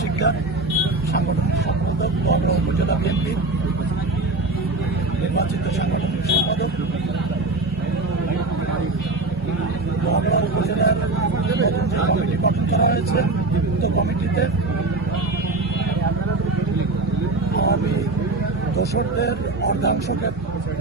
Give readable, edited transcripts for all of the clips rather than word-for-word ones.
শিকদার সাংগঠনিক সম্পাদক বগুড়া উপজেলা বিএনপি নির্বাচিত সাংগঠনিক সম্পাদক। বগুড়া উপজেলার যে কমিটি গঠন করা হয়েছে উক্ত কমিটিতে আওয়ামী দোসরদের অর্ধাংশকে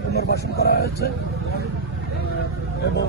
পুনর্বাসন করা হয়েছে এবং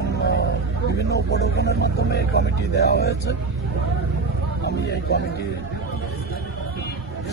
বিভিন্ন উপঢৌকনের মাধ্যমে এই কমিটি দেওয়া হয়েছে। আমি এই কমিটি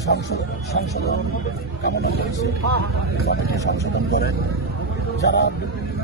সংশোধন কামনা করেছি। কমিটি সংশোধন করে যারা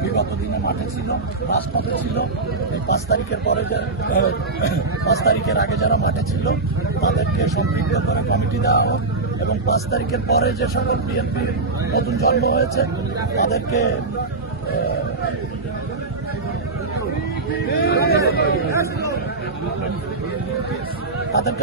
বিগত দিনে মাঠে ছিল, রাজপথে ছিল, এই 5 তারিখের পরে 5 তারিখের আগে যারা মাঠে ছিল তাদেরকে সম্পৃক্ত করে কমিটি দেওয়া হোক এবং 5 তারিখের পরে যে সকল বিএনপির নতুন জন্ম হয়েছে তাদেরকে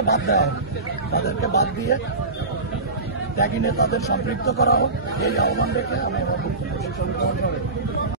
বাদ দেওয়া হোক, তাদেরকে বাদ দিয়ে ত্যাগী নেতাদের সম্পৃক্ত করা হোক, এই আহ্বান রেখে আমি